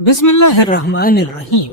बिस्मिल्लाहिर्रहमानिर्रहीम।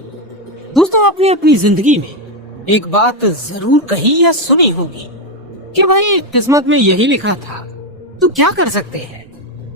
दोस्तों, आपने अपनी जिंदगी में एक बात जरूर कही या सुनी होगी कि भाई किस्मत में यही लिखा था, तो क्या कर सकते हैं।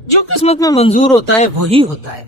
जो किस्मत में मंजूर होता है वही होता है।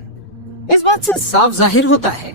इस बात से साफ जाहिर होता है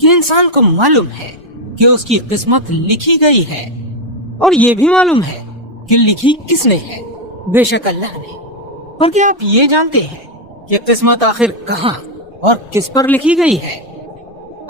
कि इंसान को मालूम है कि उसकी किस्मत लिखी गई है, और ये भी मालूम है कि लिखी किसने है, बेशक अल्लाह ने। पर क्या आप ये जानते हैं कि किस्मत आखिर कहाँ और किस पर लिखी गई है?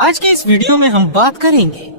आज की इस वीडियो में हम बात करेंगे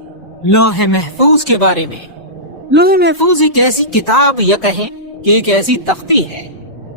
लौह महफूज के बारे में। लौह महफूज एक ऐसी किताब या कहें कि एक ऐसी तख्ती है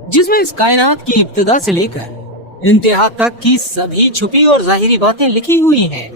जिसमें इस कायनात की इब्तिदा से लेकर इंतहा तक की सभी छुपी और जाहिरी बातें लिखी हुई हैं।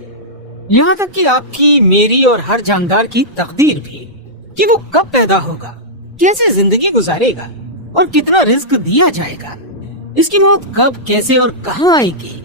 यहाँ तक कि आपकी, मेरी और हर जानदार की तकदीर भी, कि वो कब पैदा होगा, कैसे जिंदगी गुजारेगा और कितना रिस्क दिया जाएगा, इसकी मौत कब, कैसे और कहाँ आएगी,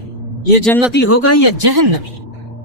ये जन्नती होगा या जहन्नमी।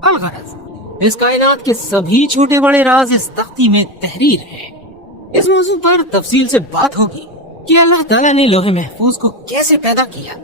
अलगरज इस कायनात के सभी छोटे बड़े राज इस तख्ती में तहरीर हैं। इस मौजू पर तफसील से बात होगी कि अल्लाह ताला ने लौह महफूज को कैसे पैदा किया,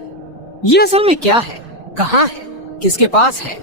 ये असल में क्या है, कहाँ है, किसके पास है,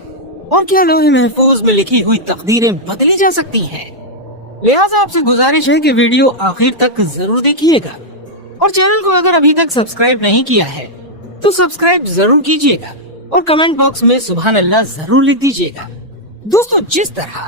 और क्या लौह महफूज में लिखी हुई तकदीरें बदली जा सकती हैं। लिहाजा आपसे गुजारिश है कि वीडियो आखिर तक जरूर देखिएगा, और चैनल को अगर अभी तक सब्सक्राइब नहीं किया है तो सब्सक्राइब जरूर कीजिएगा और कमेंट बॉक्स में सुभान अल्लाह जरूर लिख दीजिएगा। दोस्तों, जिस तरह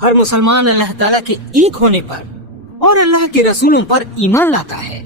हर मुसलमान अल्लाह ताला के एक होने पर और अल्लाह के रसूलों पर ईमान लाता है,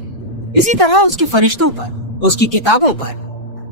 इसी तरह उसके फरिश्तों पर, उसकी किताबों पर,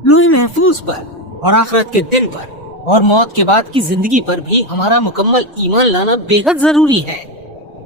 लौह महफूज पर और आखिरत के दिन पर और मौत के बाद की जिंदगी पर भी हमारा मुकम्मल ईमान लाना बेहद जरूरी है।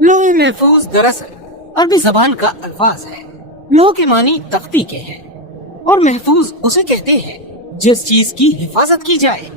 लौह महफूज दरअसल अरबी जबान का अल्फाज है। लौह के मानी तख्ती के हैं और महफूज उसे कहते हैं जिस चीज की हिफाजत की जाए।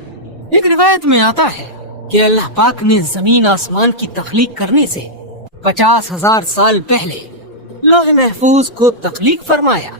एक रिवायत में आता है कि अल्लाह पाक ने जमीन आसमान की तख्लीक करने से 50,000 साल पहले लौह महफूज को तख्लीक फरमाया।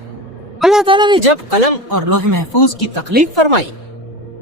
अल्लाह ताला ने जब कलम और लौह महफूज की तख्लीक फरमाई,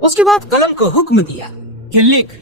उसके बाद कलम को हुक्म दिया कि लिख।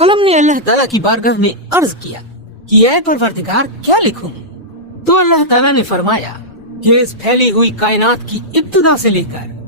कलम ने अल्लाह ताला की बारगाह में अर्ज किया कि ऐ परवरदिगार, क्या लिखूं? तो अल्लाह ताला ने फरमाया कि इस फैली हुई कायनात की इब्तिदा से लेकर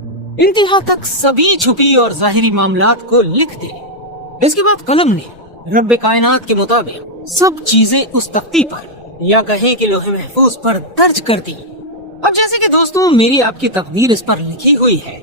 इंतहा तक सभी छुपी और जाहिरी मामलात को लिख दे। इसके बाद कलम ने रब्बे कायनात के मुताबिक सब चीजें उस तख्ती पर या कहें कि लौह महफूज पर दर्ज कर दी। अब जैसे कि दोस्तों, मेरी आपकी तकदीर इस पर लिखी हुई है।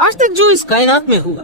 आज तक जो इस कायनात में हुआ,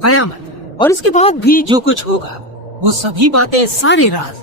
कयामत और इसके बाद भी जो कुछ होगा, वो सभी बातें, सारे राज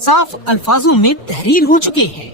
साफ अल्फाजों में तहरीर हो चुके हैं।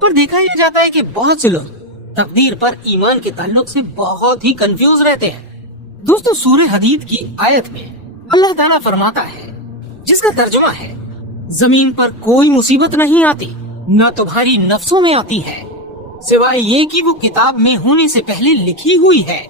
पर देखा यह जाता है कि बहुत से लोग तकदीर पर ईमान के ताल्लुक से बहुत ही कंफ्यूज रहते हैं। दोस्तों, सूरह हदीद की आयत में अल्लाह ताला फरमाता है, जिसका तर्जुमा है, जमीन पर कोई मुसीबत नहीं आती, न तुम्हारी नफ्सों में आती है, सिवाय ये कि वो किताब में होने से पहले लिखी हुई है।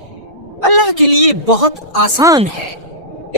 अल्लाह के लिए बहुत आसान है।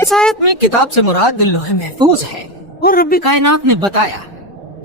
इस आयत में किताब से मुराद लौह महफूज है, और रब्बे कायनात ने बताया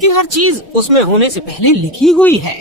कि हर चीज उसमें होने से पहले लिखी हुई है।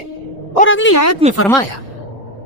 और अगली आयत में फरमाया,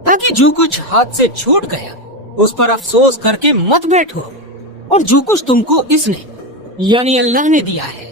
ताकि जो कुछ हाथ से छूट गया उस पर अफसोस करके मत बैठो, और जो कुछ तुमको इसने यानी अल्लाह ने दिया है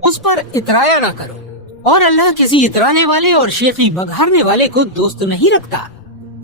उस पर इतराया ना करो। और अल्लाह किसी इतराने वाले और शेखी बघारने वाले को दोस्त नहीं रखता।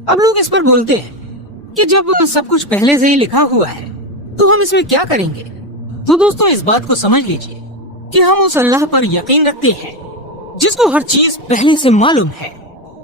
अब लोग इस पर बोलते हैं कि जब सब कुछ पहले से ही लिखा हुआ है तो हम इसमें क्या करेंगे। तो दोस्तों, इस बात को समझ लीजिए कि हम उस अल्लाह पर यकीन रखते हैं जिसको हर चीज पहले से मालूम है,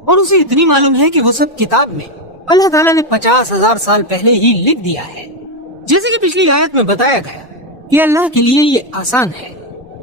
और उसे इतनी मालूम है कि वो सब किताब में अल्लाह ताला ने 50,000 साल पहले ही लिख दिया है। जैसे कि पिछली आयत में बताया गया कि अल्लाह के लिए ये आसान है।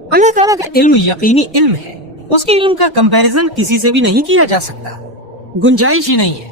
अल्लाह ताला का इल्म यकीनी इल्म है, उसके इल्म का कंपैरिजन किसी से भी नहीं किया जा सकता, गुंजाइश ही नहीं है।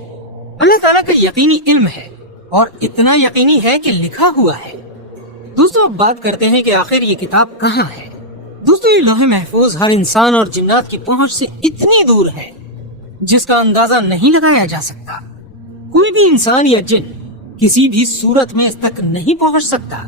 अल्लाह ताला का यकीनी इल्म है, और इतना यकीनी है कि लिखा हुआ है। दोस्तों, अब बात करते हैं कि आखिर ये किताब कहाँ है। दोस्तों, ये लौह महफूज हर इंसान और जिन्नात की पहुंच से इतनी दूर है जिसका अंदाजा नहीं लगाया जा सकता। कोई भी इंसान या जिन किसी भी सूरत में इस तक नहीं पहुंच सकता।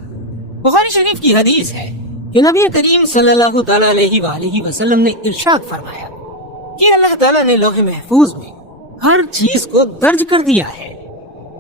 बुखारी शरीफ की हदीस है कि नबी करीम सल्लल्लाहु तआला अलैहि वसल्लम ने इरशाद फरमाया कि अल्लाह ताला ने लौह महफूज में हर चीज को दर्ज कर दिया है।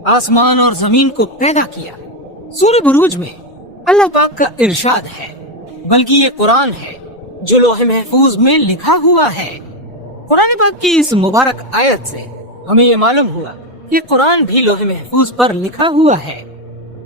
आसमान और जमीन को पैदा किया। सूरह बुरूज में अल्लाह पाक का इरशाद है, बल्कि ये कुरान है जो लौह महफूज में लिखा हुआ है। कुरान पाक की इस मुबारक आयत से हमें ये मालूम हुआ कि कुरान भी लौह महफूज पर लिखा हुआ है।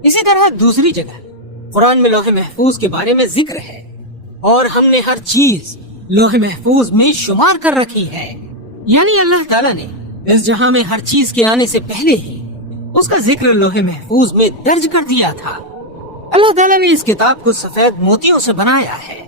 इसी तरह दूसरी जगह قرآن میں لوح محفوظ کے بارے میں ذکر ہے اور ہم نے ہر چیز لوح محفوظ میں شمار کر رکھی ہے، یعنی اللہ تعالیٰ نے اس جہاں میں ہر چیز کے آنے سے پہلے ہی اس کا ذکر لوح محفوظ میں درج کر دیا تھا۔ اللہ تعالیٰ نے اس کتاب کو سفید موتیوں سے بنایا ہے،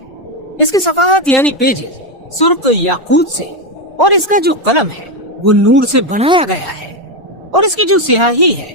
اس کے صفحات یعنی پیجز سرخ یاقوت سے، اور اس کا جو قلم ہے وہ نور سے بنایا گیا ہے، اور اس کی جو سیاہی ہے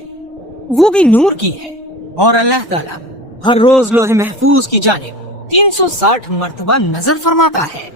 وہ بھی نور کی ہے۔ اور اللہ تعالیٰ ہر روز لوح محفوظ کی جانب 360 مرتبہ نظر فرماتا ہے،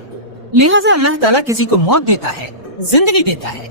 لہٰذا اللہ تعالیٰ کسی کو موت دیتا ہے، زندگی دیتا ہے،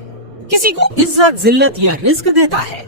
کسی کو عزت ذلت یا رزق دیتا ہے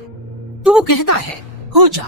تو وہ کہتا ہے ہو جا،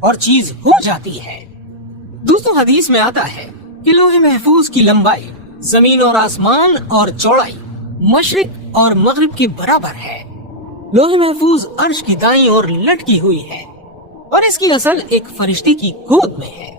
اور چیز ہو جاتی ہے۔ دوستو حدیث میں آتا ہے کہ لوح محفوظ کی لمبائی زمین اور آسمان اور چوڑائی مشرق اور مغرب کے برابر ہے۔ لوح محفوظ عرش کی دائیں اور لٹکی ہوئی ہے اور اس کی اصل ایک فرشتے کی گود میں ہے۔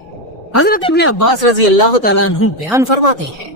حضرت ابن عباس رضی اللہ تعالیٰ عنہ بیان فرماتے ہیں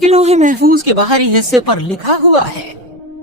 کہ لوح محفوظ کے باہری حصے پر لکھا ہوا ہے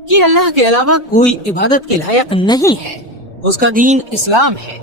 کہ اللہ کے علاوہ کوئی عبادت کے لائق نہیں ہے، اس کا دین اسلام ہے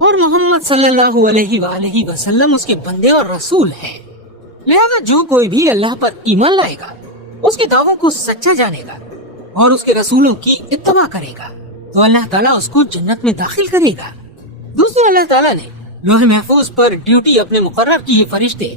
اور محمد صلی اللہ علیہ وآلہ وسلم اس کے بندے اور رسول ہیں، لہذا جو کوئی بھی اللہ پر ایمان لائے گا، اس کے دعووں کو سچا جانے گا اور اس کے رسولوں کی اتباع کرے گا تو اللہ تعالیٰ اس کو جنت میں داخل کرے گا۔ دوستو اللہ تعالیٰ نے لوح محفوظ پر ڈیوٹی اپنے مقرر کیے فرشتے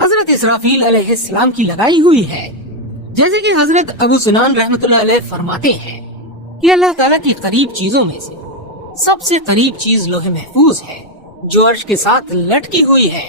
حضرت اسرافیل علیہ السلام کی لگائی ہوئی ہے، جیسے کہ حضرت ابو سنان رحمۃ اللہ علیہ فرماتے ہیں کہ اللہ تعالیٰ کی قریب چیزوں میں سے سب سے قریب چیز لوح محفوظ ہے جو عرش کے ساتھ لٹکی ہوئی ہے۔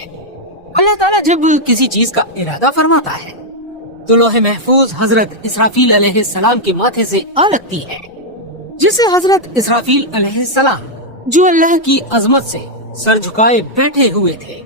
اللہ تعالیٰ جب کسی چیز کا ارادہ فرماتا ہے تو لوح محفوظ حضرت اسرافیل علیہ السلام کے ماتھے سے آ لگتی ہے، جس سے حضرت اسرافیل علیہ السلام جو اللہ کی عظمت سے سر جھکائے بیٹھے ہوئے تھے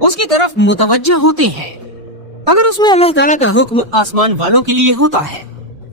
اس کی طرف متوجہ ہوتے ہیں۔ اگر اس میں اللہ تعالیٰ کا حکم آسمان والوں کے لیے ہوتا ہے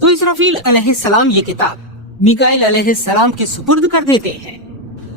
تو اسرافیل علیہ السلام یہ کتاب میکائیل علیہ السلام کے سپرد کر دیتے ہیں،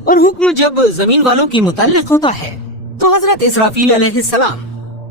اور حکم جب زمین والوں کے متعلق ہوتا ہے تو حضرت اسرافیل علیہ السلام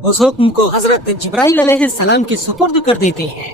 اس حکم کو حضرت جبرائیل علیہ السلام کے سپرد کر دیتے ہیں۔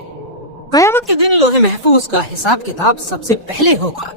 قیامت کے دن لوح محفوظ کا حساب کتاب سب سے پہلے ہوگا۔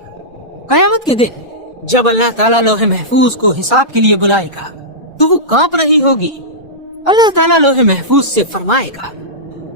قیامت کے دن جب اللہ تعالیٰ لوح محفوظ کو حساب کے لیے بلائے گا تو وہ کانپ رہی ہوگی۔ اللہ تعالیٰ لوح محفوظ سے فرمائے گا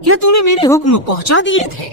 کیا تو نے میرے حکم پہنچا دیے تھے؟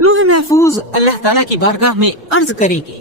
لوح محفوظ اللہ تعالیٰ کی بارگاہ میں عرض کرے گی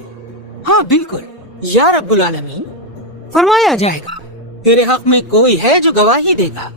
ہاں بالکل یا رب العالمین۔ فرمایا جائے گا تیرے حق میں کوئی ہے جو گواہی دے گا؟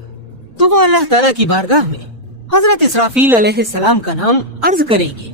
تو وہ اللہ تعالیٰ کی بارگاہ میں حضرت اسرافیل علیہ السلام کا نام عرض کرے گی۔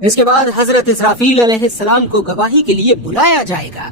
اس کے بعد حضرت اسرافیل علیہ السلام کو گواہی کے لیے بلایا جائے گا۔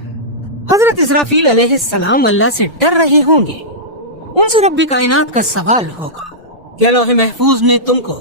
حضرت اسرافیل علیہ السلام اللہ سے ڈر رہے ہوں گے، ان سے رب کائنات کا سوال ہوگا کیا لوح محفوظ نے تم کو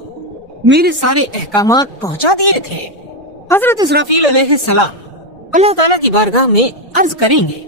میرے سارے احکامات پہنچا دیے تھے؟ حضرت اسرافیل علیہ السلام اللہ تعالیٰ کی بارگاہ میں عرض کریں گے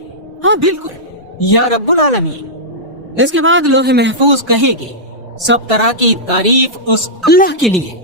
ہاں بالکل یا رب العالمین۔ اس کے بعد لوح محفوظ کہے گی سب طرح کی تعریف اس اللہ کے لیے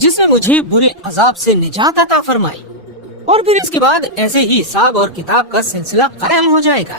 جس نے مجھے برے عذاب سے نجات عطا فرمائی، اور پھر اس کے بعد ایسے ہی حساب اور کتاب کا سلسلہ قائم ہو جائے گا۔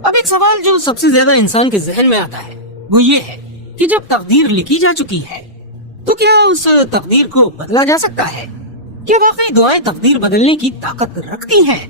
اب ایک سوال جو سب سے زیادہ انسان کے ذہن میں آتا ہے وہ یہ ہے کہ جب تقدیر لکھی جا چکی ہے تو کیا اس تقدیر کو بدلا جا سکتا ہے؟ کیا واقعی دعائیں تقدیر بدلنے کی طاقت رکھتی ہیں؟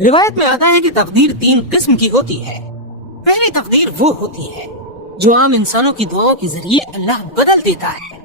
روایت میں آتا ہے کہ تقدیر 3 قسم کی ہوتی ہے۔ پہلی تقدیر وہ ہوتی ہے جو عام انسانوں کی دعاؤں کے ذریعے اللہ بدل دیتا ہے،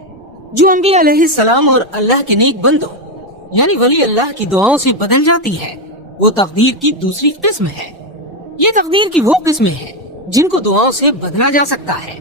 جو انبیاء علیہ السلام اور اللہ کے نیک بندوں یعنی ولی اللہ کی دعاؤں سے بدل جاتی ہے۔ وہ تقدیر کی دوسری قسم ہے۔ یہ تقدیر کی وہ قسمیں ہیں جن کو دعاؤں سے بدلا جا سکتا ہے،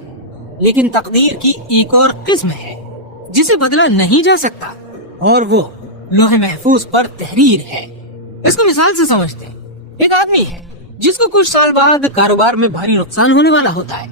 لیکن تقدیر کی ایک اور قسم ہے جسے بدلا نہیں جا سکتا، اور وہ لوح محفوظ پر تحریر ہے۔ اس کو مثال سے سمجھتے ہیں۔ ایک آدمی ہے جس کو کچھ سال بعد کاروبار میں بھاری نقصان ہونے والا ہوتا ہے،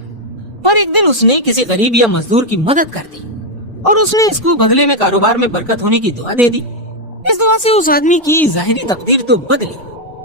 پر ایک دن اس نے کسی غریب یا مزدور کی مدد کر دی اور اس نے اس کو بدلے میں کاروبار میں برکت ہونے کی دعا دے دی۔ اس دعا سے اس آدمی کی ظاہری تقدیر تو بدلی،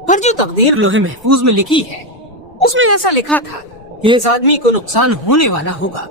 پر جو تقدیر لوح محفوظ میں لکھی ہے اس میں ایسا لکھا تھا کہ اس آدمی کو نقصان ہونے والا ہوگا،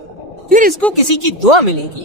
پھر اس کو کسی کی دعا ملے گی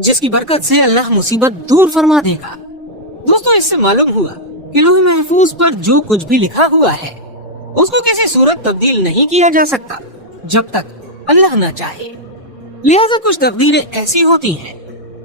جس کی برکت سے اللہ مصیبت دور فرما دے گا۔ دوستو اس سے معلوم ہوا کہ لوح محفوظ پر جو کچھ بھی لکھا ہوا ہے اس کو کسی صورت تبدیل نہیں کیا جا سکتا جب تک اللہ نہ چاہے۔ لہٰذا کچھ تقدیریں ایسی ہوتی ہیں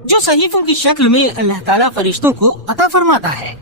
جو صحیفوں کی شکل میں اللہ تعالیٰ فرشتوں کو عطا فرماتا ہے،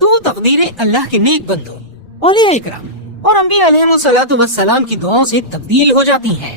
تو وہ تقدیریں اللہ کے نیک بندوں، اولیاء اکرام اور انبیاء अलैहिस्सलाम की दुआओं से तब्दील हो जाती हैं,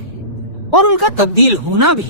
और उनका तब्दील होना भी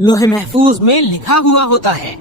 लोहे महफूज में लिखा हुआ होता है।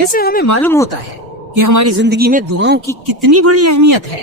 इससे हमें मालूम होता है कि हमारी जिंदगी में दुआओं की कितनी बड़ी अहमियत है।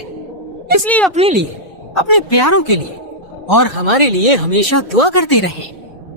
इसलिए अपने लिए, अपने प्यारों के लिए और हमारे लिए हमेशा दुआ करते रहें।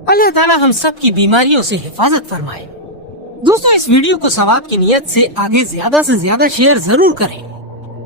अल्लाह ताला हम सब की बीमारियों से हिफाजत फरमाए। दोस्तों, इस वीडियो को सवाब की नियत से आगे ज्यादा से ज्यादा शेयर जरूर करें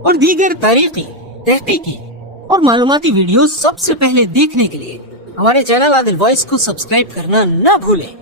और दीगर तारीखी, तहकीकी और मालूमाती वीडियो सबसे पहले देखने के लिए हमारे चैनल आदिल वॉइस को सब्सक्राइब करना न भूलें।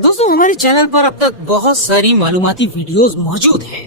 दोस्तों, हमारे चैनल पर अब तक बहुत सारी मालूमाती वीडियोस मौजूद हैं।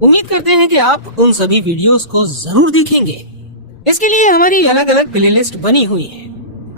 उम्मीद करते हैं कि आप उन सभी वीडियोस को जरूर देखेंगे। इसके लिए हमारी अलग अलग प्लेलिस्ट बनी हुई है।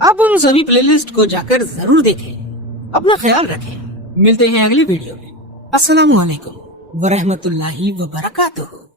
आप उन सभी प्लेलिस्ट को जाकर जरूर देखें। अपना ख्याल रखें। मिलते हैं अगली वीडियो में। अस्सलामु अलैकुम व रहमतुल्लाहि व बरकातुहू।